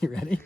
You ready?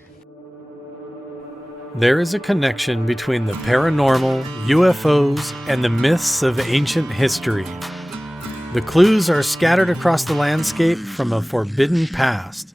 There is a connection between the paranormal, UFOs, and the myths of ancient history. The clues are scattered across the landscape from a forbidden past,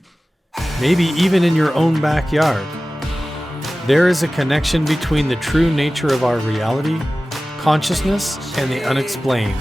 maybe even in your own backyard. There is a connection between the true nature of our reality, consciousness, and the unexplained.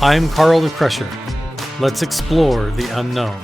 I'm Carl the Crusher. Let's explore the unknown.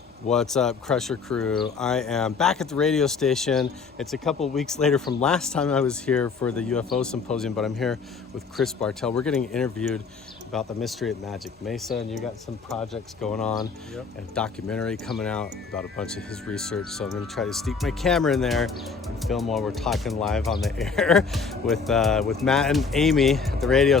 What's up, Crusher crew? I am back at the radio station. It's a couple weeks later from last time I was here for the UFO symposium, but I'm here with Chris Bartell. We're getting interviewed about the mystery at Magic Mesa, and you got some projects going on. Yep. And a documentary coming out about a bunch of his research. So I'm going to try to sneak my camera in there and film while we're talking live on the air with Matt and Amy at the radio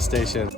station.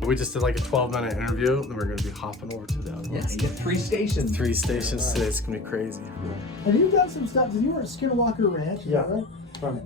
We just did like a 12-minute interview, and we're going to be hopping over to the other Yeah, ones. you get 3 stations. 3 stations today. It's going to be crazy. Have you done some stuff? You were at Skinwalker Ranch, is Yeah. that right? From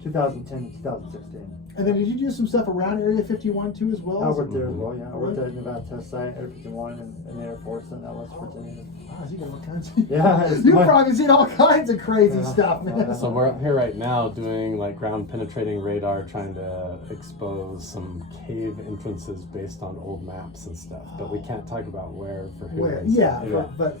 2010 to 2016. And then did you do some stuff around Area 51 too as well? I worked there as well, yeah. I worked at Nevada Test Site, Area 51, in the Air Force, and that was Virginia. Oh, so you got all kinds of... Yeah. You've probably seen all kinds of crazy Yeah. stuff, man. So we're up here right now doing like ground penetrating radar, trying to expose some cave entrances based on old maps and stuff. But we can't talk about where for who. Where? and Yeah, stuff. but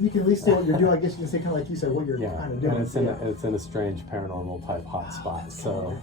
you can at least say what you're doing. I guess you can say kind of like you said, what you're Yeah, kind of doing. and it's in a strange paranormal type hotspot. So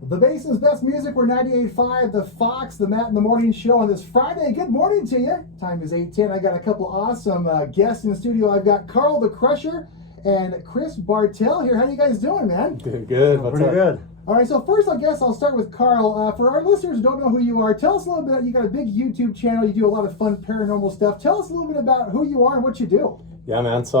The Basin's best music, we're 98.5, The Fox, the Matt in the Morning Show on this Friday. Good morning to you. Time is 8:10. I got a couple awesome guests in the studio. I've got Carl the Crusher and Chris Bartell here. How you guys doing, man? doing good. What's Pretty up? good. All right, so first I guess I'll start with Carl. For our listeners who don't know who you are, tell us a little bit. You got a big YouTube channel. You do a lot of fun paranormal stuff. Tell us a little bit about who you are and what you do. Yeah, man. So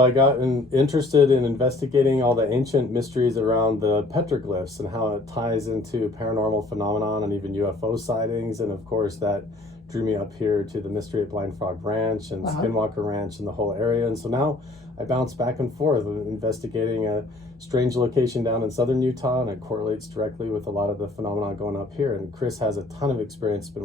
I got interested in investigating all the ancient mysteries around the petroglyphs and how it ties into paranormal phenomenon and even UFO sightings. And of course, that drew me up here to the mystery at Blind Frog Ranch and Skinwalker Ranch and the whole area. And so now I bounce back and forth investigating a strange location down in southern Utah, and it correlates directly with a lot of the phenomena going up here. And Chris has a ton of experience, been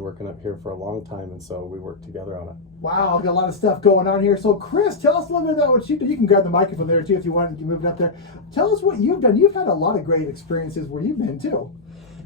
working up here for a long time, and so we work together on it. Wow, I've got a lot of stuff going on here. So Chris, tell us a little bit about what you do. You can grab the microphone there too if you want. You can move it up there. Tell us what you've done. You've had a lot of great experiences where you've been too.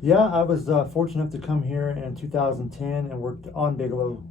Yeah, I was fortunate enough to come here in 2010 and worked on Bigelow,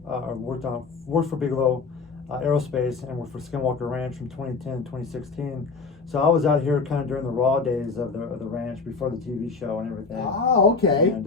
worked for Bigelow Aerospace, and worked for Skinwalker Ranch from 2010 to 2016. So I was out here kind of during the raw days of the ranch before the TV show and everything. Oh, okay. And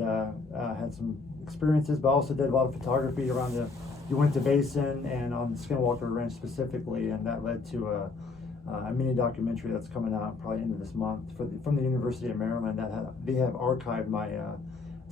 had some experiences, but also did a lot of photography around the Uintah Basin and on Skinwalker Ranch specifically, and that led to a mini documentary that's coming out probably end of this month from the University of Maryland. They have archived my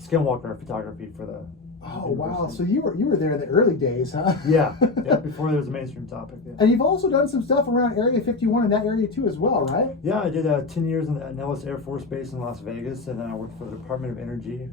Skinwalker photography for the. Oh wow! So you were there in the early days, huh? Yeah, before there was a mainstream topic. Yeah. And you've also done some stuff around Area 51 in that area too, as well, right? Yeah, I did 10 years in the Nellis Air Force Base in Las Vegas, and then I worked for the Department of Energy,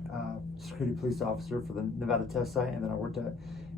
security police officer for the Nevada Test Site, and then I worked at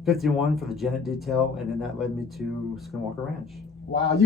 51 for the Janet Detail, and then that led me to Skinwalker Ranch. Wow,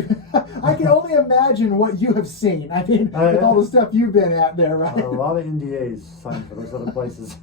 I can only imagine what you have seen. I mean, with all the stuff you've been at there, right? A lot of NDAs signed for those other places.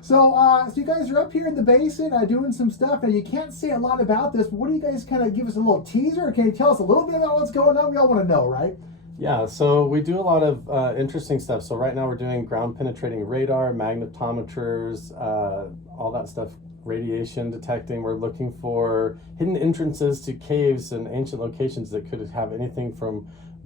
So you guys are up here in the basin doing some stuff. Now, you can't say a lot about this, but what do you guys kind of give us a little teaser? Can you tell us a little bit about what's going on? We all want to know, right? Yeah, so we do a lot of interesting stuff. So right now we're doing ground penetrating radar, magnetometers, all that stuff, radiation detecting. We're looking for hidden entrances to caves and ancient locations that could have anything from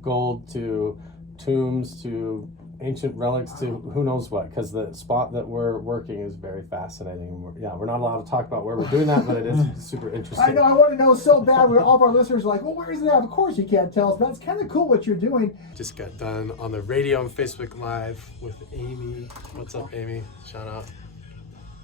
gold to tombs to ancient relics to who knows what, because the spot that we're working is very fascinating. We're not allowed to talk about where we're doing that, but it is super interesting. I know, I want to know so bad. All of our listeners are like, well, where is it at? Of course you can't tell us, but it's kind of cool what you're doing. Just got done on the radio and Facebook Live with Amy. What's up, Amy? Shout out.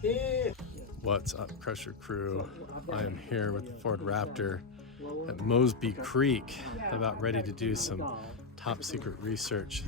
Yeah. What's up, Crusher crew? I am here with the Ford Raptor at Mosby Creek, about ready to do some top secret research.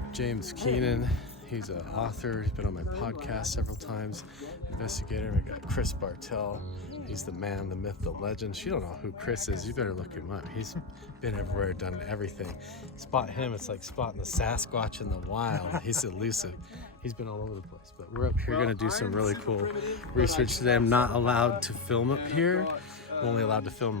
James Keenan, he's an author. He's been on my podcast several times. Investigator. We got Chris Bartell, He's the man, the myth, the legend. You don't know who Chris is. You better look him up. He's been everywhere, done everything. Spot him, it's like spotting the Sasquatch in the wild. He's elusive. He's been all over the place. But we're up here going to do some really cool research today. I'm not allowed to film up here. I'm only allowed to film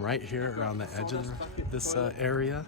right here around the edge of this area.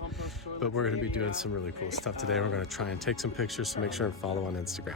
But we're going to be doing some really cool stuff today. We're going to try and take some pictures, so make sure and follow on Instagram.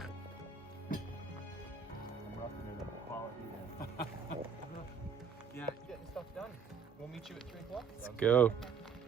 Yeah, getting stuff done. We'll meet you at 3 o'clock. Let's go.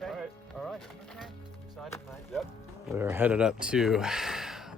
Okay. All right. Okay. Excited, mate? Yep. We're headed up to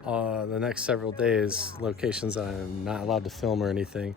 the next several days, locations that I'm not allowed to film or anything.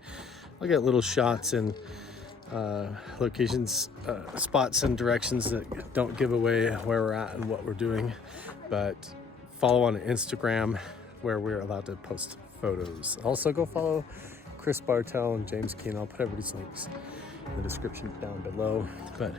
I'll get little shots and locations, spots and directions that don't give away where we're at and what we're doing. But follow on Instagram where we're allowed to post photos. Also go follow Chris Bartel and James Keane. I'll put everybody's links in the description down below. But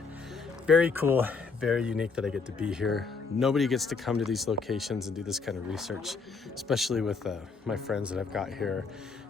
very cool, very unique that I get to be here. Nobody gets to come to these locations and do this kind of research, especially with my friends that I've got here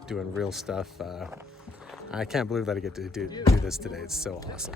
doing real stuff. I can't believe that I get to do this today. It's so awesome.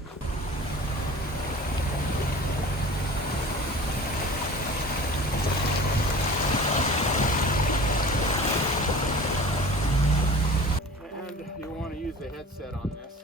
And you'll want to use the headset on this.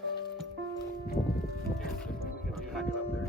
We can pack it up there.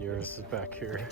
Yours is back here.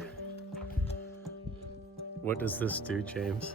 What does this do, James?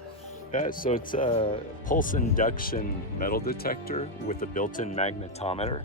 So it's a pulse induction metal detector with a built-in magnetometer.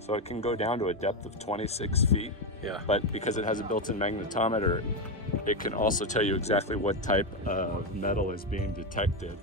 So it can go down to a depth of 26 feet. Yeah. But because it has a built-in magnetometer, it can also tell you exactly what type of metal is being detected.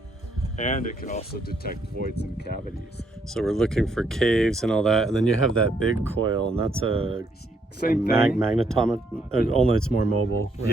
And it can also detect voids and cavities. So we're looking for caves and all that. And then you have that big coil, and that's a Same thing. magnetometer, only it's more mobile. Right?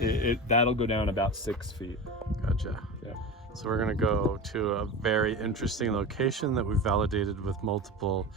Yeah, that'll go down about 6 feet. Gotcha. Yeah. So we're gonna go to a very interesting location that we've validated with multiple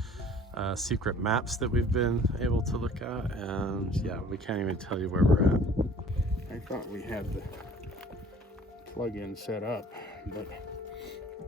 secret maps that we've been able to look at, and yeah, we can't even tell you where we're at. I thought we had the plug-in set up, but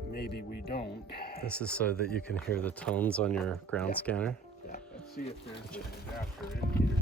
maybe we don't. This is so that you can hear the tones on your ground scanner. Yeah. Let's see if there's an adapter in here.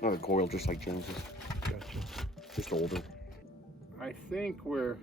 Another coil just like James's, Gotcha. just older. I think we're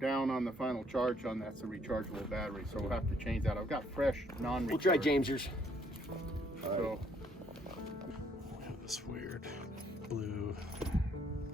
down on the final charge on that's a rechargeable battery, so we'll have to change that. I've got fresh non-recharge. We'll try James's. So We have this weird blue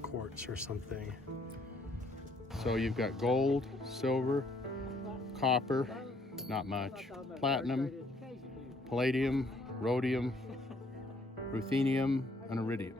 quartz or something. you've got gold, silver, copper, not much, platinum, palladium, rhodium, ruthenium, and iridium.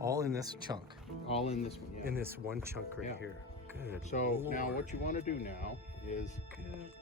All in this chunk. All in this one. Yeah. In this one chunk right Yeah. here. Good. So now Lord. what you want to do now is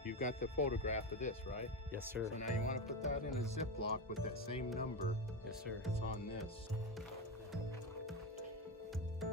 you've got the photograph of this, right? Yes, sir. So now you want to put that in a Ziploc with that same number Yes, sir. that's on this.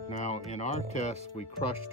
Now in our test, we crushed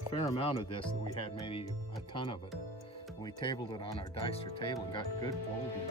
a fair amount of this. We had maybe a ton of it. And we tabled it on our dicer table and got good golding.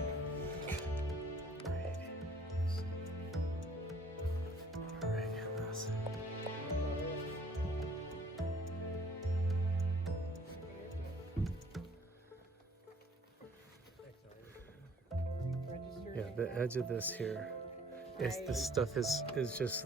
Yeah, the edge of this here is this stuff is just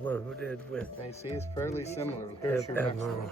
loaded with They see it's fairly similar. Here's your next one. abnormal.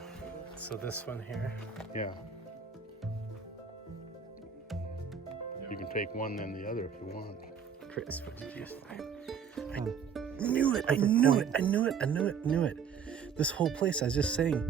So this one here. Yeah. You can take one then the other if you want. Chris, what did you find? I knew it. I knew it. I knew it. I knew it. Knew it. This whole place, I was just saying,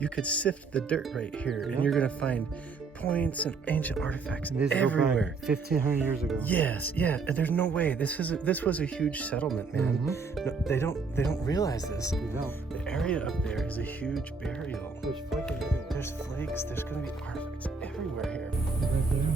you could sift the dirt right here, and you're gonna find points and ancient artifacts everywhere. 1,500 years ago. Yes, yeah. There's no way. This was a huge settlement, man. No, they don't realize this. You don't. The area up there is a huge burial. There's flake everywhere. There's flakes. There's gonna be artifacts everywhere here. Right there.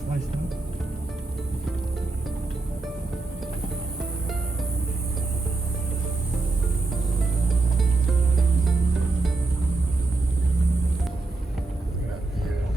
Sliced up.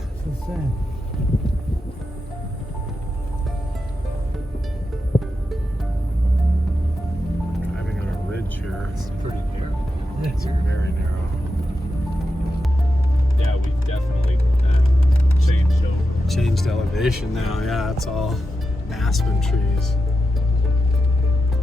It's insane. Driving on a ridge here. It's pretty narrow. It's very narrow. Yeah, we've definitely changed over. Changed elevation now. Yeah, it's all aspen trees.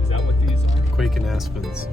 Is that what these are? Quaking aspens.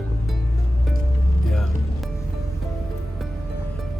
Yeah.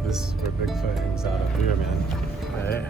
This is where Bigfoot hangs out up here, man. Right?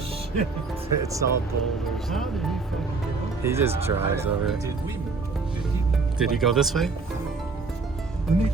Shit. It's all boulders. How did he fucking get up? He just drives over it. Did he go this way? I mean,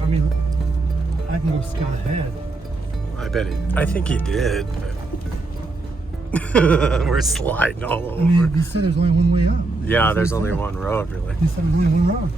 I can go scout ahead. I bet he. I think he did. But we're sliding all over. I mean, he said there's only one way up. Yeah, there's only one road, really. He said there's only one road.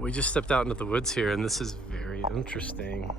We just stepped out into the woods here, and this is very interesting.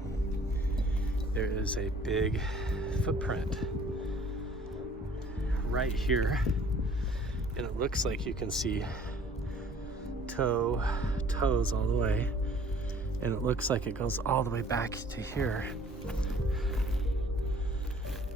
There is a big footprint right here, and it looks like you can see toes all the way, and it looks like it goes all the way back to here,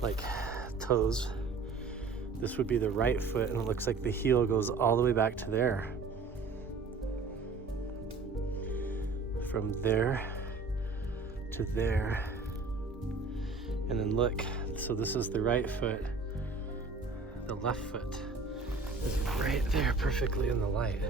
like toes. This would be the right foot, and it looks like the heel goes all the way back to there. From there to there. And then look, so this is the right foot. The left foot is right there perfectly in the light.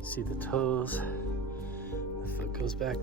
See the toes, the foot goes back.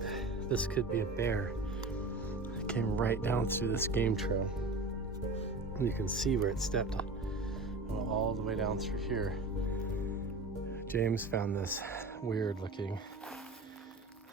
This could be a bear. It came right down through this game trail. And you can see where it stepped all the way down through here. James found this weird looking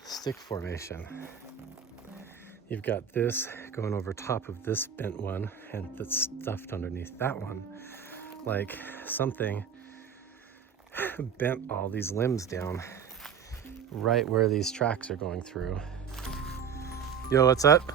stick formation. You've got this going over top of this bent one, and that's stuffed underneath that one. Like something bent all these limbs down right where these tracks are going through. Yo, what's up?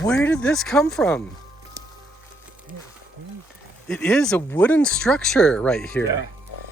Where did this come from? It is a wooden structure right here. Yeah.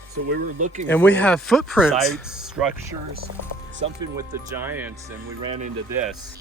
So we were looking And we have footprints. sites, structures, something with the giants, and we ran into this.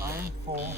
I'm full.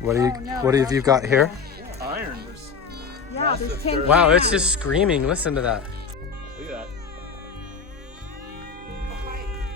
What have you got here? Iron was. Yeah, there's 10 Wow, it's cans. just screaming. Listen to that. Look at that.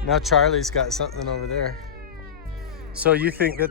Now Charlie's got something over there. So you think that?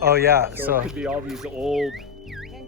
Oh yeah. So So it could be all these old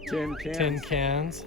tin cans. tin cans.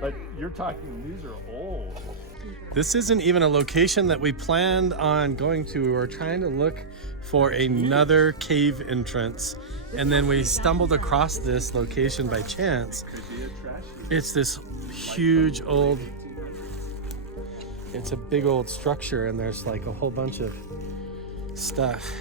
But you're talking, these are old. This isn't even a location that we planned on going to. We were trying to look for another cave entrance, and then we stumbled across this location by chance. Could be a trash heap. It's this huge old, it's a big old structure, and there's like a whole bunch of stuff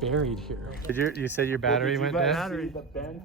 buried here. You said your battery went dead? See the bent,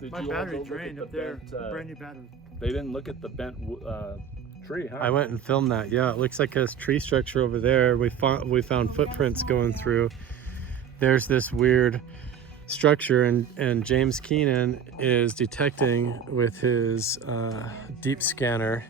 did My you all battery go look drained at up the there. bent, Brand new battery. They didn't look at the bent tree, huh? I went and filmed that. Yeah, it looks like a tree structure over there. We found footprints going through. There's this weird structure, and James Keenan is detecting with his deep scanner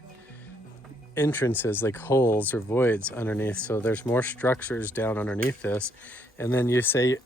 entrances, like holes or voids underneath. So there's more structures down underneath this. And then you say,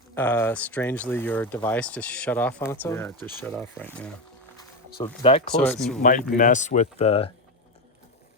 strangely, your device just shut off on its own? Yeah, it just shut off right now. So that close it's might really mess with the.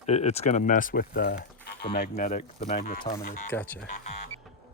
It's going to mess with the magnetometer. Gotcha.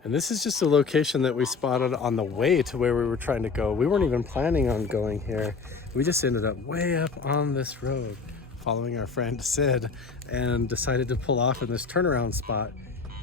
And this is just a location that we spotted on the way to where we were trying to go. We weren't even planning on going here. We just ended up way up on this road, following our friend Sid, and decided to pull off in this turnaround spot.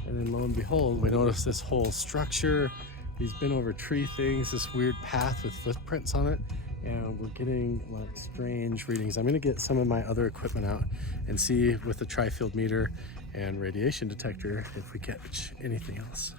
And then lo and behold, we noticed this whole structure, these bent over tree things, this weird path with footprints on it. And we're getting like strange readings. I'm gonna get some of my other equipment out and see with the tri-field meter and radiation detector if we catch anything else.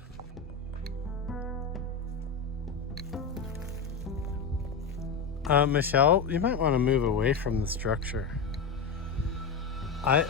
Michelle, you might want to move away from the structure.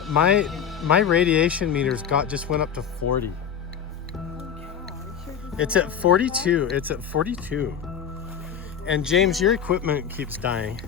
My radiation meter's just went up to 40. It's at 42. It's at 42. And James, your equipment keeps dying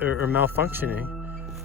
or malfunctioning.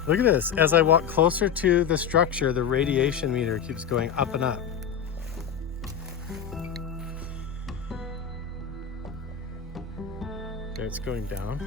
Look at this. As I walk closer to the structure, the radiation meter keeps going up and up. Okay, it's going down.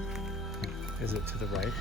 Is it to the right?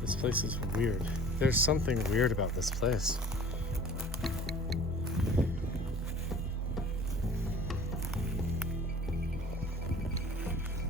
This place is weird. There's something weird about this place.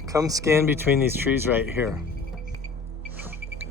Come scan between these trees right here.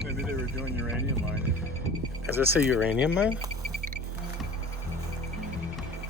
Maybe they were doing uranium mining. Is this a uranium mine?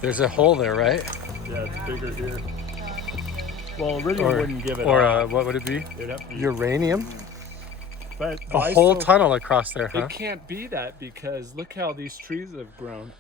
There's a hole there, right? Yeah, it's bigger here. Well, iridium wouldn't give it Or off. what would it be? It'd have to be- Uranium? But A why whole so- tunnel across there, huh? It can't be that because look how these trees have grown.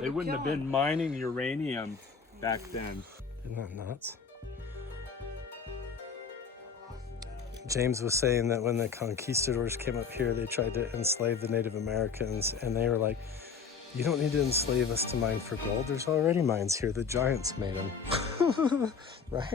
They wouldn't have been mining uranium back then. Isn't that nuts? James was saying that when the conquistadors came up here, they tried to enslave the Native Americans, and they were like, you don't need to enslave us to mine for gold. There's already mines here. The giants made them. Right?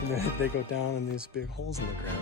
And then they go down in these big holes in the ground.